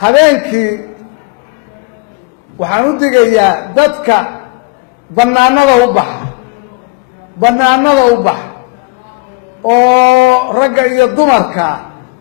habeenkii waxaan u digayaa dadka bannaanada u baxa oo ragga iyo dumarka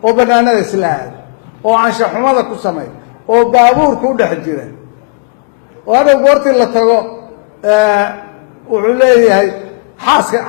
oo bannaanada isla aada oo anshaxumada ku sameeya oo baabuurka u dhex jira oo hadhow goortii la tago wuxuu leeyahay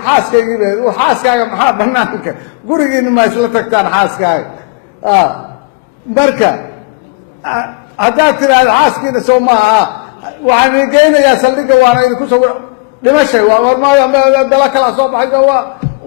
xaaskaygii be xaaskaaga maxaa bannaanka gurigiina ma isla tagtaan xaaskaaga marka haddaad tiraahdo xaaskiina soo maaha waxaan idin geynayaa saldhigga waana idinku soo dhimashay dalo kalaa soo baxay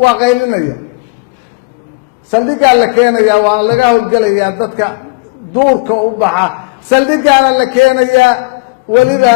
waa qaylinaya saldhiggaa la keenayaa waana laga howlgelayaa dadka duurka u baxa saldhiggaana la keenayaa weliba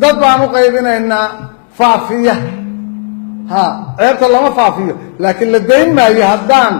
dad baan u qaybinaynaa faafiya ceebta lama faafiyo laakiin la dayn maayo haddaan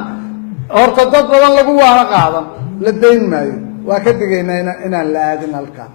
horta dad badan lagu waana qaadan la dayn maayo waa ka digaynaa inaan la aadin halkaa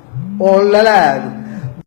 oo lala aadin